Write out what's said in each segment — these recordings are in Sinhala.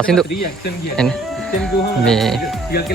පසින්දු එන්න මේ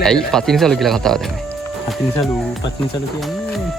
ඇයි පතිනිසලු කියලා කතාව දෙන්නේ පත්තිනිසලු කියන්නේ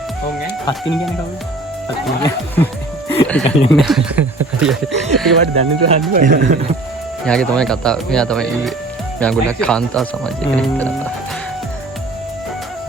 පත්තිනි කියන්නේ කවුද? ඒකට දන්නේ නැහැ. යාගේ තමයි කතාව. මෙයා තමයි මෙයා ගොඩක් කාන්තා සමාජයක ඉන්න.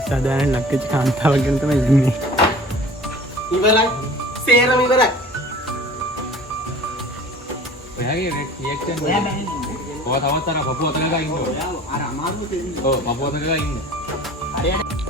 සාමාන්‍ය ලක්කේ කාන්තාවක් ගැන තමයි ඉන්නේ. ඉවරයි. සේරම ඉවරයි. ඔයාගේ රියැක්ෂන් ඔයා තවත් අර පපුව අතක ගා ඉන්න ඕනේ. අර අමාරුම දෙන්නේ. ඔව් පපුව අතක ගා ඉන්න.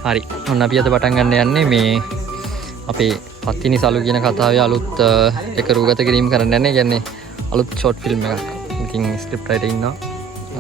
හරි. ඔන්න අපි අද පටන් ගන්න යන්නේ මේ අපේ පත්තිනි සලු කියන කතාවේ අලුත් එක රූගත කිරීම කරන්න යන්නේ. කියන්නේ අලුත් ෂෝට් ෆිල්ම් එකක්. ඉතින් ස්ක්‍රිප්ට් රයිටර් ඉන්නවා.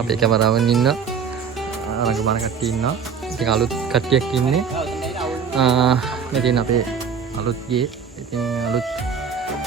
අපේ කැමරාවන් ඉන්නවා. රංගපාන කට්ටිය ඉන්නවා. ඉතින් අලුත් කට්ටියක් ඉන්නේ. මෙතන අපේ අලුත් ගේ ඉතින් අලුත්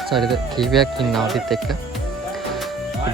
චරිත කීපයක් ඉන්නවා අපිත් එක්ක.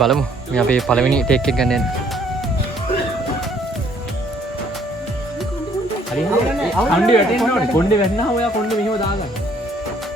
බලමු මේ අපේ පළවෙනි ටේක් එක ගන්න යන්නේ. අන්ඩි වැටෙන්න ඕනේ. කොණ්ඩේ වැටෙනවා ඔයා කොණ්ඩේ මෙහෙම දාගන්න.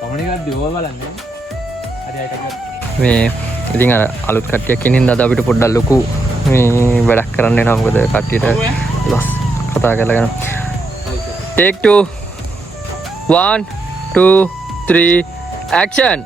පමණ එකක් දියව බලන්නේ. හරි අයිටක. මේ ඉතින් අර අලුත් කට්ටියක් ඉන්නේ අද අපිට පොඩ්ඩක් ලොකු මේ වැඩක් කරන්න වෙනවා. මොකද කට්ටියට ලස් කතා කරලා ගන්න. Take 2 1 2 3 action.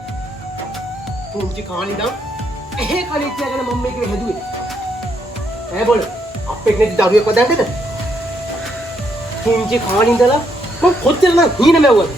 පුංචි කාණිදම් එහෙ කණේ තියාගෙන මම මේක හැදුවේ. ඈ බෝල අපේ නෙත් දරුවෙක් වදන්නද? පුංචි කාණින්දලා මම කොච්චර නම් හීන මැව්වද?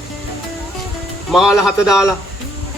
මාල හත දාලා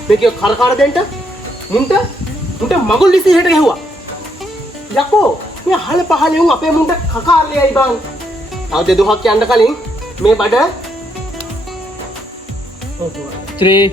මේක කරකාර දෙන්න මුන්ට මගුල් ලිසි හෙට ගැහුවා. යකෝ මේ හල පහලෙන් අපේ මුන්ට කකාරලියයි බං. තව දෙදුහක් යන්න කලින් මේ බඩ 3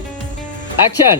ඇක්ෂන්.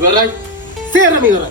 ඉවරයි. සේරම ඉවරයි.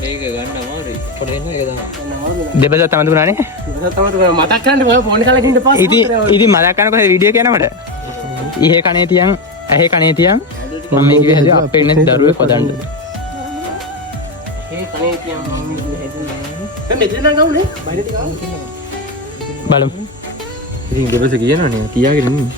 මේක ගන්න අමාරුයි. පොඩ එන්න ඒක තමයි. දෙබස තමයි දුනානේ. ඉවරයි තමයි මතක් කරන්න ඔය ෆෝන් එකල ඉන්න පස්සේ. ඉතින් මතක් කරනකොට වීඩියෝ කියනකොට ඉහේ කනේ තියන් ඇහේ කනේ තියන් මම මේක හැදුවා අපේ ඉන්නේ දරුවෙක් වදන්න. ඒ කනේ තියන් මම මේක හැදුවේ. දැන් මෙතන නම් ගමුනේ. බයිනේ ගමු. බලමු. ඉතින් දෙබස කියනවනේ තියාගෙන ඉන්නේ.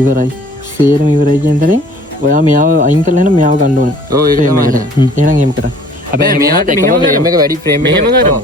ඉවරයි. සේරම ඉවරයි කියනතරේ ඔයා මෙයාව අයින් කරලා එහෙනම් මෙයාව ගන්න ඕනේ. ඔව් ඒක තමයි. එහෙනම් එහෙම කරා. හැබැයි මෙයාට එකම ෆ්‍රේම් එක වැඩි ෆ්‍රේම් එකක් මෙහෙම කරමු.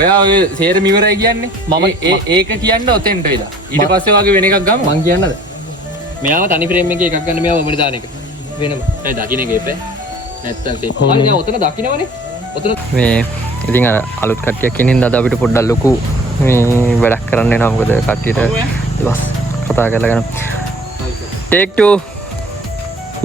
ඔයා ඔය සේරම ඉවරයි කියන්නේ මම ඒක කියන්න ඔතෙන්ට වෙලා. ඊට පස්සේ වගේ වෙන එකක් ගමු. මං කියන්නද? මෙයාව තනි ෆ්‍රේම් එකේ එකක් ගන්න මෙයාව ඔමනේ දාන එක. වෙනම. ඒ දකින්න එක එපේ. නැත්තම් තේ. මම දැන් ඔතන දකින්නවනේ. ඔතන මේ ඉතින් අර අලුත් කට්ටියක් ඉන්නේ අද අපිට පොඩ්ඩක් ලොකු මේ වැඩක් කරන්න වෙනවා. මොකද කට්ටියට ලස් කතා කරලා ගන්න. Take 2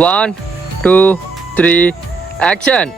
1 2 3 action.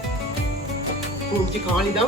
පුංචි කාණිදම්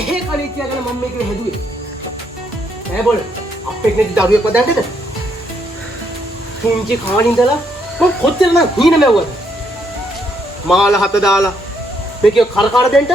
එහෙ කණේ තියාගෙන මම මේක හැදුවේ. ඈ බෝල අපේ නෙත් දරුවෙක් වදන්නද? පුංචි කාණින්දලා මම කොච්චර නම් හීන මැව්වද? මාල හත දාලා මේක කරකාර දෙන්න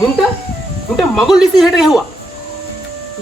මුන්ට මගුල් ලිසි හෙට ගැහුවා.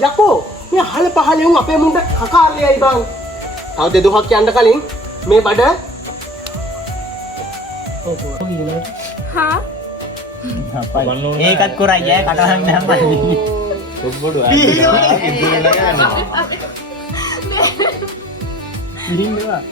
යකෝ මේ හල පහලෙන් අපේ මුන්ට කකාරලියයි බං. තව දෙදුහක් යන්න කලින් මේ බඩ හා ඒකත් කරයි ඈ කටහඬ නැහැ. පොඩ්ඩ ඉරින්නවා.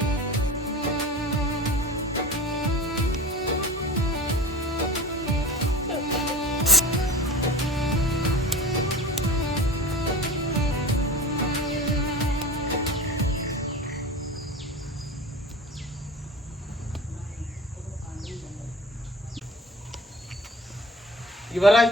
ඉවරයි.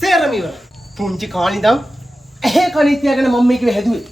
සේරම ඉවරයි. පුංචි කාණිදම් එහෙ කණේ තියාගෙන මම මේක හැදුවේ.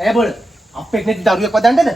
ඈ බෝල අපේ නෙත් දරුවෙක් වදන්නද?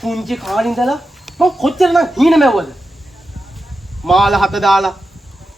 පුංචි කාණින්දලා මම කොච්චර නම් හීන මැව්වද? මාල හත දාලා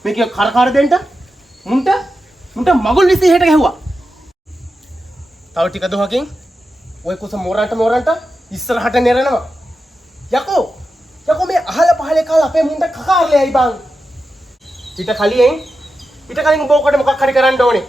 මේක කරකාර දෙන්න මුන්ට මගුල් ලිසි හෙට ගැහුවා. තව ටික දුහකින් ඔය කුස මොරන්ට ඉස්සරහට නෙරනවා. යකෝ මේ අහල පහලේ කාලා අපේ මුන්ට කකාරලියයි බං. ඊට කලින් ඔබ ඔකට මොකක් හරි කරන්න ඕනේ.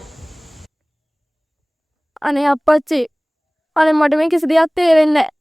අනේ අප්පච්චි. අනේ මට මේ කිසි දෙයක් තේරෙන්නේ නැහැ.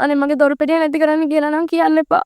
අනේ මගේ දොර පෙට්ටිය නැති කරන්න කියලා නම් කියන්න එපා.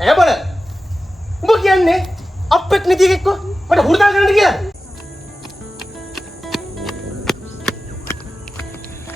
ඈ බල. උඹ කියන්නේ අප්පෙක් නැති එකෙක්ව මට හුරුදා කරන්න කියලා.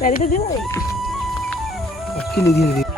වැරිද දිනුනේ?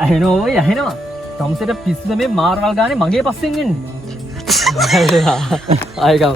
ඇහෙනවා ඔය ඇහෙනවා. තමුසෙට පිස්සුද මේ මාර්වල් ගානේ මගේ පස්සෙන් එන්නේ. ආයිගම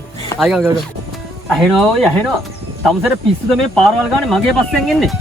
ඇහෙනවා ඔය ඇහෙනවා. තමුසෙට පිස්සුද මේ පාරවල් ගානේ මගේ පස්සෙන් එන්නේ.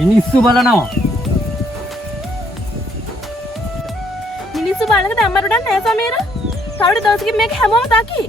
මිනිස්සු බලනවා. මිනිස්සු බලනක දැම්මරුඩන් නෑ සමීර. තවඩ දවසකින් මේක හැමෝම දකි.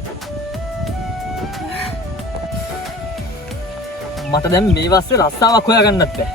මට දැන් මේ වස්සේ රස්සාවක් හොයාගන්නත් බෑ.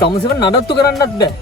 තමුසෙව නඩත්තු කරන්නත් බෑ.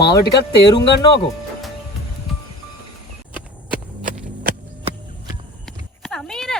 මාව ටිකක් තේරුම් ගන්නවකෝ. සමීර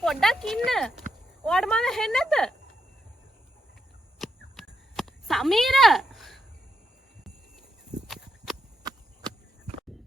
පොඩ්ඩක් ඉන්න. ඔයාට මම හෙන්නේ නැද්ද? සමීර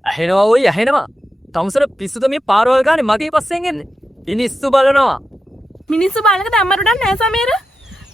ඇහෙනවා ඔය ඇහෙනවා. තමුසෙට පිස්සුද මේ පාරවල් ගානේ මගේ පස්සෙන් එන්නේ. මිනිස්සු බලනවා. මිනිස්සු බලනක දැම්මරුඩන් නෑ සමීර.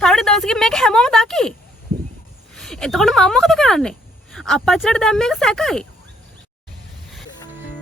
තවඩ දවසකින් මේක හැමෝම දකි. එතකොට මම මොකද කරන්නේ? අප්පච්චිට දැන් මේක සැකයි.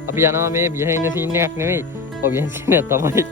අපි යනවා මේ බිහයින්ඩ් සීන් එකක් නෙවෙයි. ඔය බිහයින්ඩ් සීන් එක තමයි.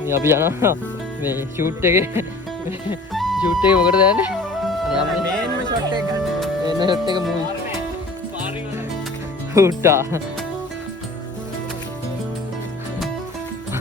මේ අපි යනවා මේ ෂූට් එකේ මොකටද යන්නේ? අනේ මේන්ම ෂොට් එක ගන්න. මේන්ම ෂොට් එක මූවි. උටා.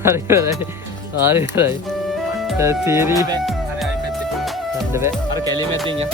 හරි. සීරි. අර කැලේ මැදින් යා.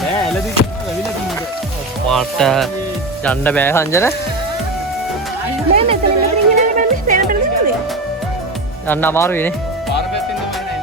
නෑ ඇලදී රවිලා තින්නේ. මාට යන්න බෑ සංජන. මේ මෙතන ඉන්නේ බැලුවේ තේරෙන්නේ නැද්ද? යන්න අමාරුයිනේ. පාර පැත්තෙන් තමයි නෑ.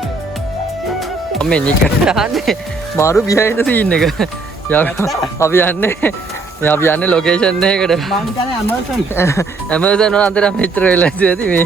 අම්මේ නිකට දාන්නේ මාරු බිහයින්ඩ් සීන් එක. අපි යන්නේ ලොකේෂන් එකකට. මං කියන්නේ ඇමර්සන්. ඇමර්සන් වල අතර මෙච්චර වෙලා ඇති මේ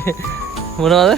මොනවද?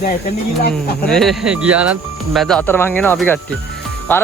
දැන් එතන ගිහලා මේ ගියා නම් මැද අතරමං වෙනවා අපි කට්ටිය. අර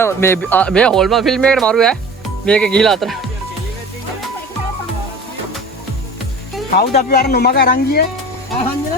මේ හොල්මන් ෆිල්ම් එකකට මරු ඈ. මේක ගිහලා අතර. කවුද අපි අර නොමග අරන් ගියේ? ආහන්ජන.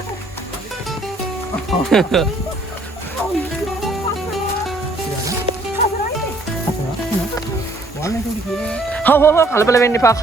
හව කලබල වෙන්න එපා.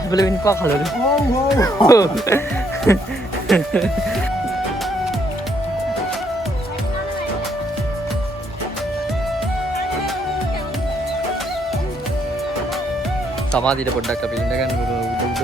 සමාධියට පොඩ්ඩක් අපි ඉන්න ගන්න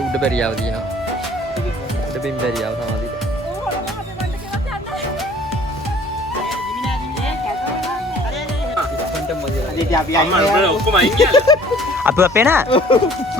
උඩ බැරියාව තියෙනවා. උඩ බිම් බැරියාව සමාධියට. අපි අයින් ඔක්කොම අයින් කියලා. අපි අපේ නෑ.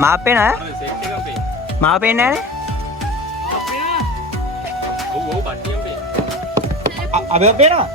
මා අපේ නෑ. සෙට් එක අපේ. මා අපේ නෑනේ. ඔව් බට්ටියෙන් බේ. අපි අපේ නෑ.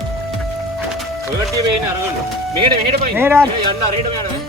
ඔය කට්ටිය බේන්නේ අරගන්න. මෙහෙට පයින්. මෙහෙට ආ. යන්න අරහෙටම යනවා.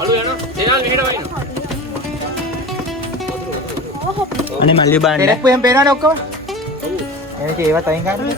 අලු යනවා. එයාල් මෙහෙට පයින්. අනේ මල්ලි බලන්න. පෙරක්කුවෙන් පේනවනේ ඔක්කොම. ඔව්. මේක ඒවත් අයින් කරන්න.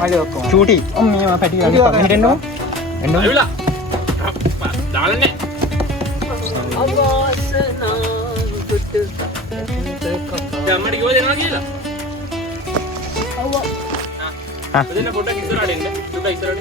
මල්ලි ඔක්කොම. චූටි. මේවා පැටි ගන්න. මෙහෙට එන්න ඕන. එන්න ඕන. අවිලා. දාලන්නේ. දැම්මඩ කිව්ව දෙනවා කියලා. ඔව්. දෙන්න පොඩ්ඩක් ඉස්සරහට එන්න. පොඩ්ඩක් ඉස්සරහට.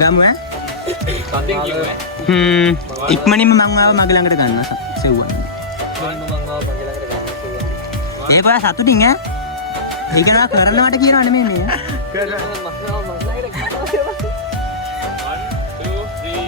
ගමු ඈ. සද්දෙන් කියුවා. ඉක්මනින්ම මං ආව මගේ ළඟට ගන්න සෙව්වන්. ඒක ඔයා සතුටින් ඈ. ඒක නා කරන්න මට කියනවා නෙමෙයි මේ. 1 2 3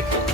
action.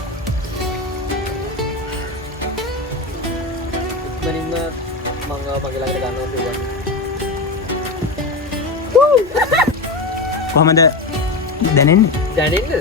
ඉක්මනින්ම මම මගේ ළඟට ගන්නවා සෙව්වන්. කොහමද දැනෙන්නේ? දැනෙන්නද?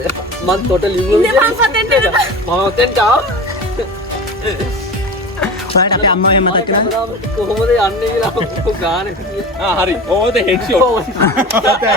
මං තොට ලිව්ව ඉන්නේ මං හතෙන්ට එනවා. මම ඔතෙන්ට ආවා. ඔයාලට අපේ අම්මව එහෙම මතක් වෙනවද? කොහොමද යන්නේ කියලා ගාන හරි. ඕද හෙඩ්ෂොට්.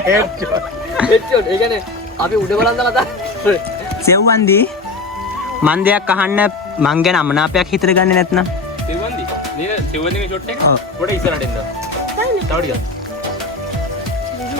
හෙඩ්ෂොට්. ඒ කියන්නේ අපි උඩ බලන් දාලා තා. සෙව්වන්දී මන් දෙයක් අහන්න මං ගැන අමනාපයක් හිතර ගන්නේ නැත්නම් සෙවන්දි. නේද? සෙවන්දිගේ ෂොට් එක. ඔව්. පොඩ ඉස්සරහට එන්න. තව ටිකක්.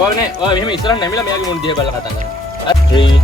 ඔය නේ. ඔය මෙහෙම ඉස්සරහට නැමිලා මෙයාගේ මොන දිහා බලලා කතා කරනවා. 3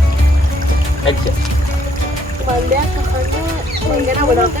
action. මන්දයක් අහන්න මං ගැන අවුලක්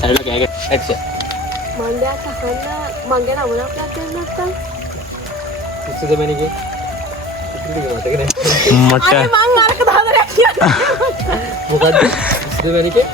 සරල කෑගේ action. මන්දයක් අහන්න මං ගැන අවුලක් නැත්නම් ඉස්සද මැනිකේ මට අනේ මං අරක දාදරයක් කියන්නේ. මොකද්ද පිස්සුද මැනිකේ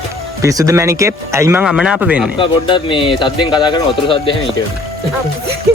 පිස්සුද මැනිකේ ඇයි මං අමනාප වෙන්නේ? අක්කා පොඩ්ඩක් මේ සද්දෙන් කතා කරන වතුර සද්ද එහෙම ඊට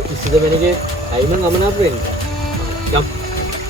පිස්සුද මැනිකේ ඇයි මං අමනාප වෙන්නේ යම්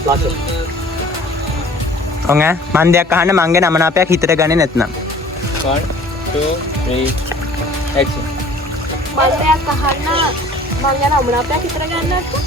ලාසෝ ඔංග මන් දෙයක් අහන්න මං ගැන අමනාපයක් හිතට ගන්නේ නැත්නම් 1 2 3 action මල්ලයක් අහන්න මං යන අමනාපයක් විතර ගන්න නැත්නම්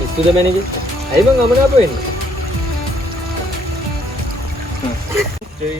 පිස්සුද මැනිකේ ඇයි මං අමනාප වෙන්නේ 3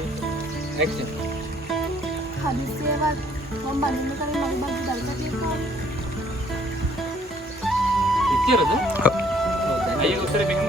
action හදිස්සියවත් මම බලින්න කලින් මගේ බග් දල්පතියක් ආවා. ඉච්චරද අයියෝ උත්තරේ මෙහෙම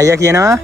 අයියා කියනවා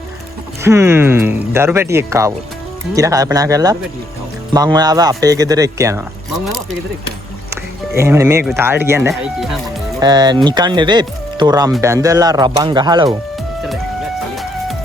දරු පැටියෙක් ආවොත් කියලා කල්පනා කරලා මං ඔයාව අපේ ගෙදර එක්ක යනවා. මං ආව අපේ ගෙදර එක්ක එහෙම නෙමෙයි තාලට කියන්නේ. ඇයි කියහම මම නිකන් නෙවෙයි තොරම් බැඳලා රබන් ගහලා උ.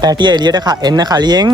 පැටිය එළියට එන්න කලින්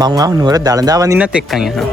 මං ආව නුවර දළදා වඳින්නත් එක්කන් යනවා.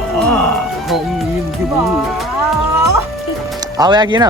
ආවයා කියන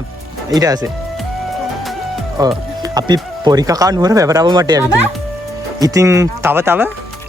ඊට පස්සේ ඔව් අපි පොරි කකා නුවර වැවරව මට ඇවිදින්. ඉතින් තව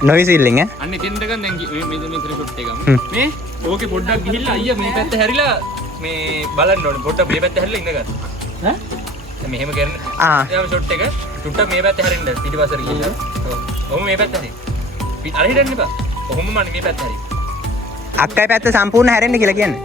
නොයිසිල්ලෙන් ඈ අන්න එතෙන්ද ගන්න දැන් මේ ෂොට් එක මේ ඕකේ පොඩ්ඩක් ගිහිල්ලා අයියා මේ පැත්ත හැරිලා මේ බලන්න ඕනේ පොඩ්ඩක් මේ පැත්ත හැරිලා ඉඳගන්න ඈ දැන් මෙහෙම කරන යාම ෂොට් එක චුට්ටක් මේ පැත්ත හැරෙන්න පිටිපස්සට ගිහිල්ලා ඔහොම මේ පැත්ත හැරි අර හිටන්න එපා ඔහොම මන්නේ මේ පැත්ත හැරි අක්කයි පැත්ත සම්පූර්ණ හැරෙන්න කියලා කියන්නේ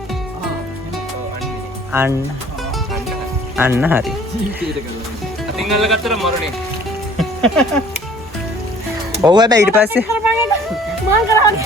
අන්න හරි අතින් අල්ලගත්තට මරුනේ ඔව් හැබැයි ඊට පස්සේ මම කරන්නේ.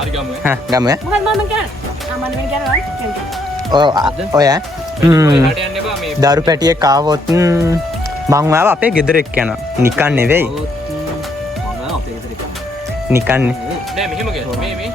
හරි ගමු හා ගමු ඈ මොකද මම කියන්නේ? මම නෙමෙයි කියන්නේ. ඔය එහාට යන්න එපා මේ දරු පැටියෙක් ආවොත් මං ආව අපේ ගෙදර එක්ක යනවා. නිකන් නෙවෙයි. මං ආව අපේ ගෙදර එක්ක නිකන් නෑ මෙහෙම කියන්න මේ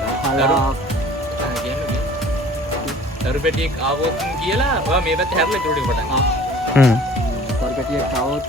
දරු පැටියෙක් ආවොත් කියලා ඔයා මේ පැත්ත හැරලා ඉතුරු ටික පටන් ගන්න. දරු පැටියෙක් ආවොත්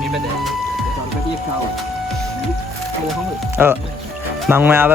මේ පැත්ත දරු පැටියෙක් ආවොත් කොහොමද ඔව් මං ආව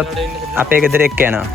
අපේ ගෙදර එක්ක යනවා.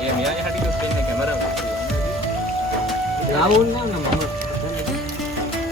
ඒ මෙයා යහට කිව්ස් දෙන්නේ කැමරාව. යාවුන් නම් මම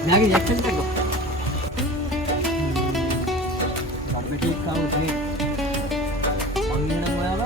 යාගේ රියැක්ෂන් එක ගන්න. දරු පැටියෙක් ආවොත් මේ මං නම් ඔයාව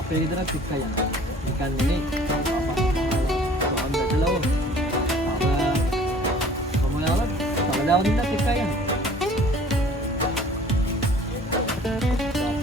අපේ ගෙදරක් එක්ක යනවා. නිකන් නෙමෙයි.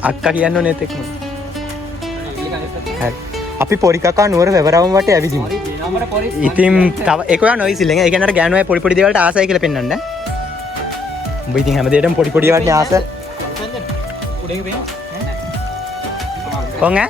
අක්කා කියන්න ඕනේ එතෙක්ම. හරි. අපි පොරි කකා නුවර වැවරවම වටේ ඇවිදිමු. ඉතින් තව ඒක ඔයා නොයිසිලෙන්. ඒ කියන්නේ අර ගෑනු අය පොඩි පොඩි දේවල්ට ආසයි කියලා පෙන්වන්න. උඹ ඉතින් හැමදේටම පොඩි පොඩි දේවල්ට ආස. උඩේක පේන. කොහොම ඈ?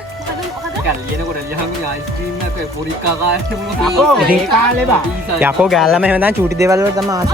ලියනකොට ලියහම අයිස්ක්‍රීම් එක පොරි කකා ඉතින් කාලේ බා. යකෝ ගෑල්ලාම එහෙම දැන් චූටි දේවල් වලට තමයි ආස.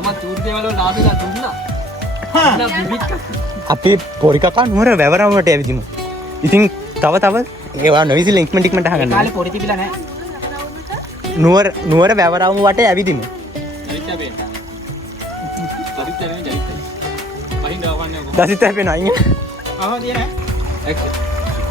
මම චූටි දේවල් වල නාසලා දුන්නා. අපි පොරි කකා නුවර වැවරවම වටේ ඇවිදිමු. ඉතින් තව ඒවා නොයිසිලෙන් ඉක්මනට අහගන්න. කාලේ පොරි තිබිලා නැහැ. නුවර වැවරවම වටේ ඇවිදිමු. ජනිතා බේන. ජනිතා නෙවෙයි ජනිතා. අහිඳ ආවන්නේ කොහොමද? දසිත හැපෙනවා අයින්. ආව දිනේ. ඇක්ෂන්.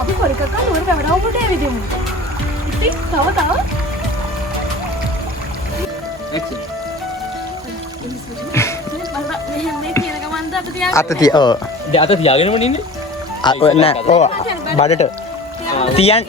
අපි පරිකක්ක නුවර වැවරවුමට ඇවිදිමු. ඉතින් තව ඇක්ෂන්. මෙහෙම කියන ගමන්ද අපිට තියාගන්න. අත තිය ඔව්. දැන් අත තියාගෙනම ඉන්නේ. නෑ ඔව් බඩට තියන්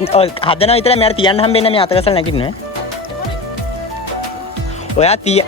හදනවා විතරයි මෙයාට තියන්න හම්බෙන්නේ මේ අතකසල නැගිටිනවා. ඔයා තිය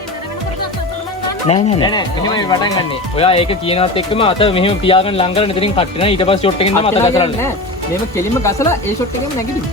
නෑ නෑ මෙහෙමයි පටන් ගන්නෙ. ඔයා ඒක කියනවත් එක්කම අත මෙහෙම පියාගෙන ලං කරගෙන ඉතින් කට් වෙනවා. ඊට පස්සේ ෂොට් එකෙන් තමයි අත ගසලන්නේ. මේම කෙලින්ම ගසලා ඒ ෂොට් එකෙම නැගිටිමු.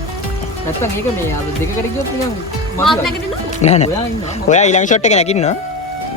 නැත්තම් ඒක මේ අර දෙකකට ගියොත් නිකන් මාත් නැගිටින්නද? නෑ ඔයා ඉන්නවා. ඔයා ඊළඟ ෂොට් එක නැගිටිනවා.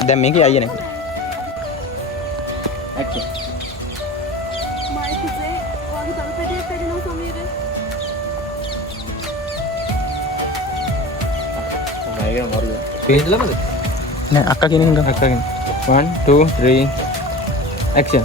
දැන් මේකේ අයියා නැගිටිනවා. ඇක්ෂන්. මයි කිසේ වගේ තලපෙටියක් පෙන්නන සමීර. මයිගෙන මරුද. පේන්නලමද? නෑ අක්කා කියන එක අක්කගෙන 1 2 3 ඇක්ෂන්.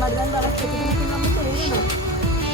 මට දැන් දවස් දෙකකින් නම් තේරෙනවා.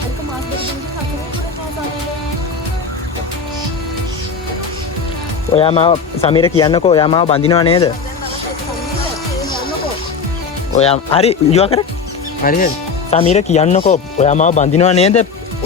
අනික මාස් දෙකකින් හතරේ පුරා සාසනෙ. ඔයා මාව සමීර කියන්නකෝ ඔයා මාව බඳිනව නේද? ඔයා හරි යුවා කර හරි හරි. සමීර කියන්නකෝ ඔයා මාව බඳිනව නේද?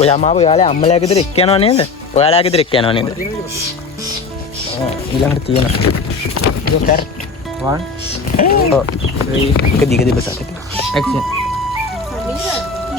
ඔයා මාව ඔයාලා අම්මලා ගෙදර එක්ක යනවා නේද? ඔයාලා ගෙදර එක්ක යනවා නේද? ඊළඟට තියෙනවා කර 1 2 3 එක දිග දිබසකට action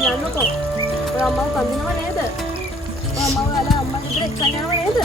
යන්නකෝ. ඔය අම්මව කඳිනව නේද? ඔය අම්මව ගාලා අම්මා ගෙදර එක්කන් යනව නේද?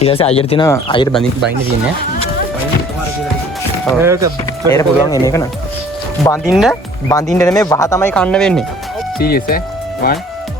ඊට පස්සේ අයියට තියෙන අයියට බඳින්න තියෙන්නේ ඒක පුළුවන් මේක න බඳින්න නෙමෙයි වහ තමයි කන්න වෙන්නේ serious 1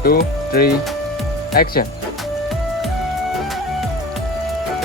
2 3 action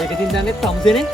ඒක ඉතින් දන්නේ තමුසේනේ.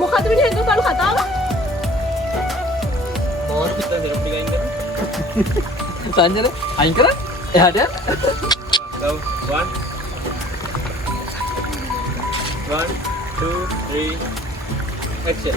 මොකද මේ හෙන්දු බලු කතාව? මොකක්ද හිතන්නේ ටික ඉන්න සංජන අයින් කරා. එහාට go 1 2 3 action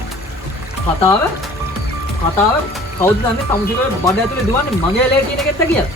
කතාව කවුද දන්නේ තමුසේගේ බඩ ඇතුලේ දුවන්නේ මගේ ලේ කියන එකෙත් කියලා.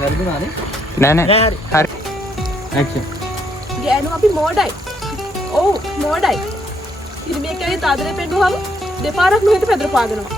වැරදුනානේ. නෑ හරි action ගෑනු අපි මෝඩයි. ඔව් මෝඩයි. ඉතින් මේක ඇයි තාදරේ පෙන්නුවම දෙපාරක් නොහිත පැදුර පාදනවා.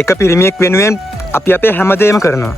එක පිරිමියෙක් වෙනුවෙන් අපි අපේ හැමදේම කරනවා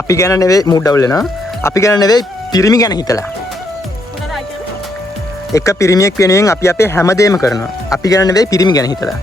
අපි ගැන නෙවෙයි මූඩ් ඩවුල් වෙනවා අපි ගැන නෙවෙයි පිරිමි ගැන හිතලා මොනවද කියන්නේ? එක පිරිමියෙක් වෙනුවෙන් අපි අපේ හැමදේම කරනවා අපි ගැන නෙවෙයි පිරිමි ගැන හිතලා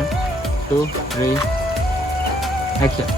1 2 3 action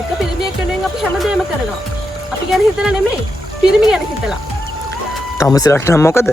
එක පිරිමියෙක් වෙනුවෙන් අපි හැමදේම කරනවා. අපි ගැන හිතලා නෙමෙයි, පිරිමි ගැන හිතලා. තමුසලට නම් මොකද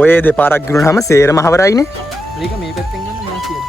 ඔය දෙපාරක් ගිරුනහම සේරම හවරයිනේ මේක මේ පැත්තෙන් ගන්න මම කියන්නේ.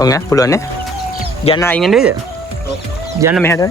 ඔන්න පුළුවන් නේ යන්න අයින් වෙන්න වේද යන්න මෙහෙට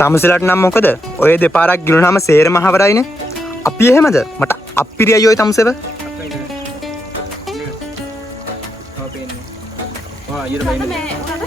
තමුසලට නම් මොකද ඔය දෙපාරක් ගිරුනහම සේරම හවරයිනේ අපි එහෙමද මට අප්පිරියයි ඔය තමුසෙව මේ උනද?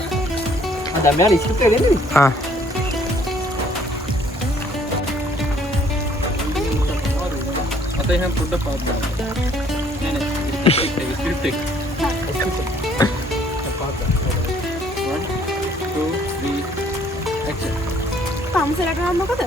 දැන් මෙයාට ස්ක්‍රිප්ට් එක දෙන්නේ. ආ අතේ හැම පොඩ්ඩක් පාත් දාන්න නෑ ස්ක්‍රිප්ට් එක 1 2 3 action තමුසලට නම් මොකද?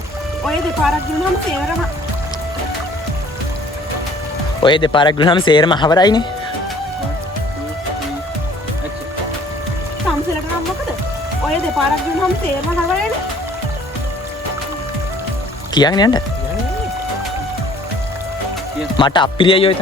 ඔය දෙපාරක් ගිනුනම සේවරම ඔය දෙපාරක් ගිරුනහම සේරම හවරයිනේ තමුසලට නම් මොකද? ඔය දෙපාරක් ගිනුනම සේවරම හවරයිනේ. කියන්න යන්න මට අප්පිරියයි ඔය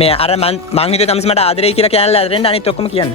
මේ අර මං හිතුවේ තමස් මට ආදරේ කියලා කියන්නලා ඇදෙන්න අනිත් ඔක්කොම කියන්න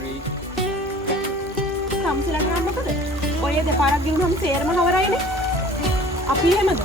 2 තමුසලට නම් මොකද? ඔය දෙපාරක් ගිනුනම සේවරම හවරයිනේ. අපි එහෙමද?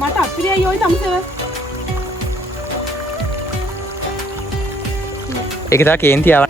මට අපිරියයි ඔය තමුසව. ඒක තමයි කේන්ති ආව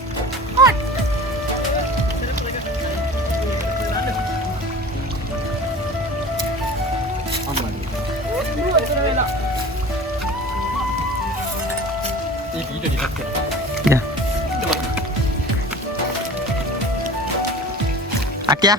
අක්කියා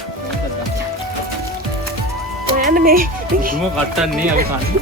ඔයන්න මේ තුම කට්ටන්නේ අපි කන්නේ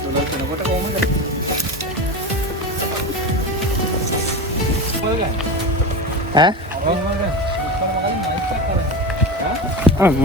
ඩොලර් කෙනකොට කොහමද ඈ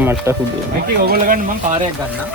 මට හුදු මේක ඕගොල්ලෝ ගන්න මම කාර්යයක් ගන්නම්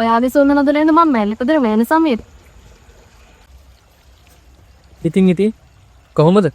ඔයාගේ සොන්න නදලෙන්ද මම මැල්ලිපදර වෙන සමීර. ඉතින් කොහොමද?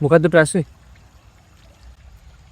මොකද්ද ප්‍රශ්නේ?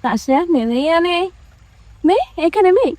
ප්‍රශ්නයක් නෙවෙයි යන්නේ. මේ ඒක නෙමෙයි.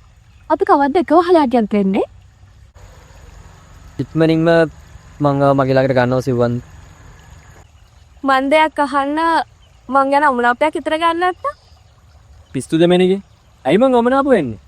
අපි කවද්ද එකව හලාටියක් දෙන්නේ? ඉක්මනින්ම මම මගේ ළඟට ගන්නවා සිව්වන්. මන් දෙයක් අහන්න මං ගැන අමනාපයක් විතර ගන්න නැත්තම් පිස්තු දෙමෙනගේ. ඇයි මං අමනාප වෙන්නේ?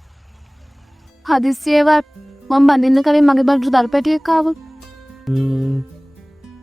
හදිස්සියවත් මම බඳින්න කලින් මගේ බඩට දරපැටියෙක් ආවොත්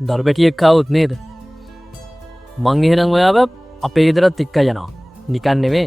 දරුපැටියෙක් ආවොත් නේද? මං එහෙනම් ඔයාව අපේ ගෙදරත් එක්ක යනවා. නිකන් නෙමෙයි.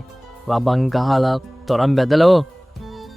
වබන් ගහලා තොරන් බැදලා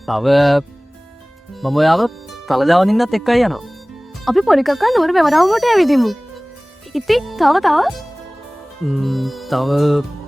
තව මම ඔයාව තලදාවනින්නත් එක්කයි යනවා. අපි පොඩි කක්කා නුවර මෙවරවුමට ඇවිදිමු. ඉතින් තව තව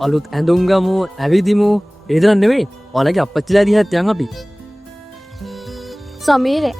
අලුත් ඇඳුම් ගමු ඇවිදිමු ඒ දරන්න නෙවෙයි. ඔයාලගේ අප්පච්චිලා දිහාත් යන් අපි. සමීරේ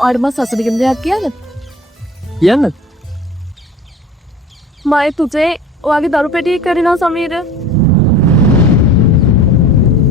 ඔයාට මම සසුනිකම දෙයක් කියන්නද? කියන්න. මයි තුසේ ඔයාගේ දරු පෙටි කරනවා සමීර.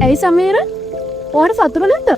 ඇයි සමීර? ඔයාට සතුටු නැද්ද?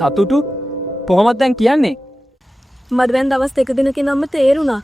සතුටු කොහොමද දැන් කියන්නේ? මට දැන් දවස් දෙක දිනකින් නම් තේරුණා.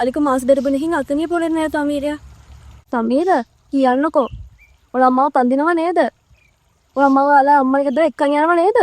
අලික මාස දෙකකින් අතනිය පොලේ නෑ සමීරයා. සමීර කියන්නකෝ. ඔයා අම්මව පන්දිනව නේද? ඔයා අම්මව අලා අම්මයි ගෙදර එක්කන් යනව නේද?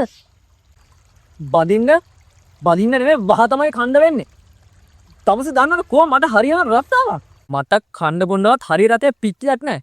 බදින්න නෙවෙයි වහ තමයි කණ්ඩ වෙන්නේ. තමසේ දන්නවද කොහොම මට හරියන රත්තාවක්. මට කණ්ඩ බොන්නවත් හරිය රතේ පිච්චියක් නැහැ.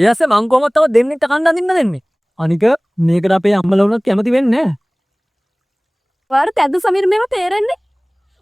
ඊයස්සේ මං කොහොමද තව දෙන්නෙක්ට කණ්ඩ අඳින්න දෙන්නේ? අනික මේකට අපේ අම්මලා වුණත් කැමති වෙන්නේ නැහැ. ඔයාට ඇද්ද සමීර මේව තේරෙන්නේ?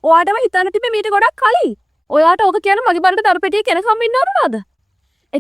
ඔයාටම හිතන්න තිබ්බේ මීට ගොඩක් කලින්. ඔයාට ඕක කියන්නේ මගේ බරට දරු පෙට්ටිය කෙනකම් ඉන්නවද?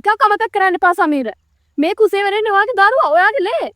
එකක් අමතක කරන්න එපා සමීර. මේ කුසේ වෙරෙන්නේ ඔයාගේ දරුවා, ඔයාගේ ලේ.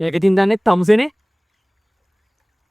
ඒක ඉතින් දන්නේ තමුසේනේ.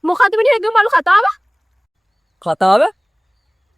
මොකද්ද මේ හැංගම මලු කතාව?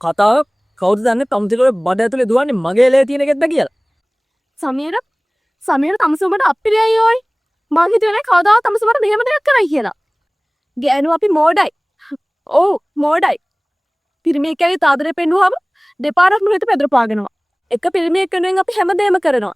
කතාව කවුද දන්නේ තමුසේට බඩ ඇතුලේ දුවන්නේ මගේ ලේ තියෙන එකෙක්ද කියලා? සමීර තමසුමට අප්පිරියයි ඔයි. මං හිතුවේ කවදාවත් තමසුමට මෙහෙම දෙයක් කරයි කියලා. ගෑනු අපි මෝඩයි. ඔව් මෝඩයි. පිරිමි එක්කගේ තාදරේ පෙන්නුවාම දෙපාරක් නුහෙත පෙදරපාගෙනවා. එක පිරිමි එක්කෙනෙන් අපි හැමදේම කරනවා.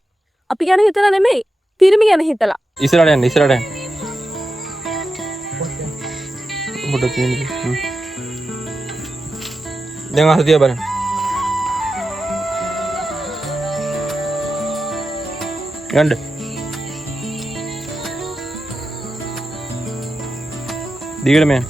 අපි ගැන හිතලා නෙමෙයි, පිරිමි ගැන හිතලා. ඉස්සරහට යන්න. පොඩ්ඩක් තියෙන්නේ. දැන් අහතිය බලන්න. යන්න. දිගට මෙන්න.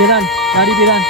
පිරන්, හරි පිරන්.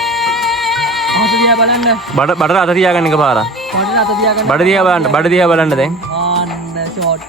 අහස දිහා බලන්න. බඩට අත තියාගන්න එකපාරක්. බඩට අත තියාගන්න. බඩ දිහා බලන්න දැන්. ආන්න ෂෝට්.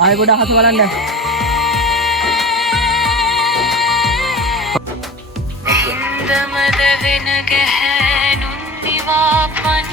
ආයෙ පොඩ අහස බලන්න. හින්දමද වෙන ගැහැනුන් නිවාපන්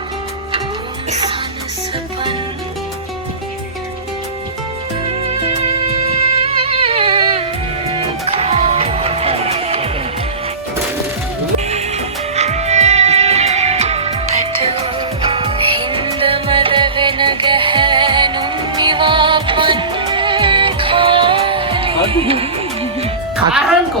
Ahanko.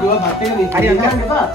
Dua batik nih. Hari yang kan Pak?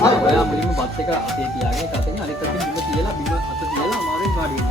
ඔයා මුලින්ම බත් එක අතේ තියාගෙන කතෙන් අනිත් පැත්තෙන් බිම තියලා බිම අත තියලා අමාරුවෙන් වාඩි වෙන්න.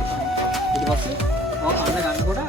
ඊට පස්සේ මම කන්න ගන්නකොට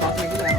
පාස් එක යනවා.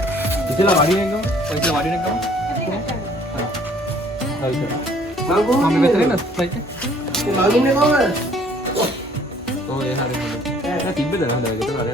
ඉතලා වාඩි වෙන්න ගමු. ඔය ඉතලා වාඩි වෙන්න ගමු. හරි. මම මෙතන ඉන්න සයිට් එක. Bangunnya kowe. ඔව් ඒ හරියට. නෑ තිබ්බද නේද? ඒක තමයි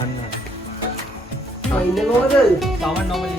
අන්න. Mainnya kowe. තාමන් නොමලි.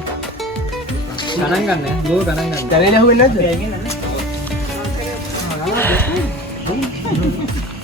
ගණන් ගන්න. ගෝ ගණන් ගන්න. Dalil ahuin aja.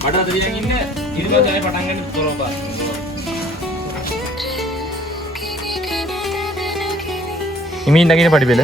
බඩ අත තියාගෙන ඉන්න. ඊට පස්සේ ආයෙ පටන් ගන්න තොරඹා. ඉමින් නගින පඩි බෙල.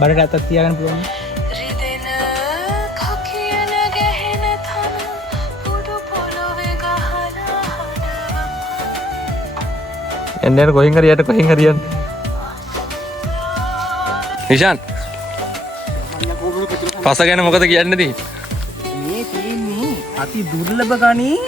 බඩට අතක් තියාගන්න පුළුවන්. එන්න කොහෙන් හරි යට කොහෙන් හරි යන්න. නිෂාන්. පස ගැන මොකද කියන්නේ දී? මේ තියෙන්නේ අති දුර්ලභ ගණේ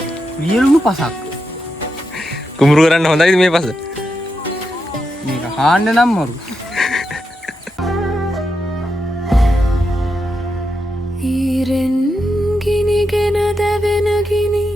වියලුණු පසක්. කුඹුරු කරන්න හොඳයිද මේ පස? මේක හාන්න නම් මරු. ඊරෙන් ගිනිගෙන දැවෙන ගිනි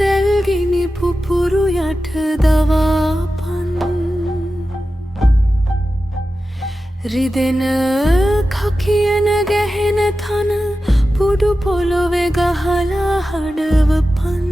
දැල්ගිනි පුපුරු යට දවාපන් රිදෙන කකියන ගැහෙන තන පුඩු පොළොවේ ගහලා හඩවපන්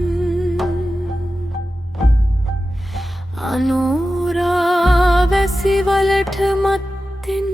අනෝරා වැසිවලට මත්තෙන්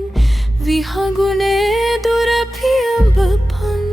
විහගුණේ දුර පියඹපන්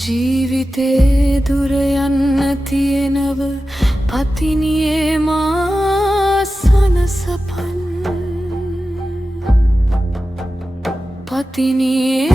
ජීවිතේ දුර යන්න තියෙනව පතිනියේ මා සනසපන් පතිනියේ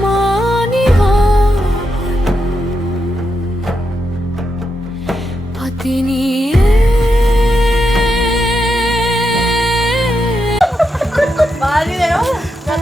මා නිවාපන් පතිනියේ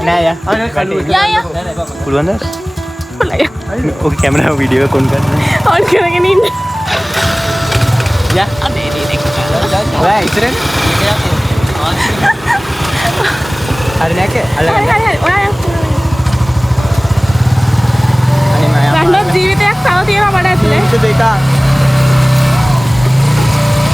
නෑ යා පුළුවන්ද ඔක කැමරාව වීඩියෝ එක ඔන් කරන්න ඔන් කරගෙන ඉන්න යා ඔයා ඉතරෙන් හරි නැක අල්ලගන්න හරි ඔයා අනේ මම රහනොත් ජීවිතයක් තව තියෙනවා මට ඇතුලේ දෙක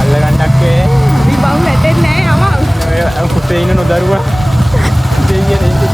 අල්ලගන්නක්කේ අපි බවු වැටෙන්නේ නැහැ යම පුතේ ඉන්න නොදරුවා දෙයිය දෙයිය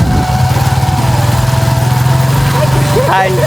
හයි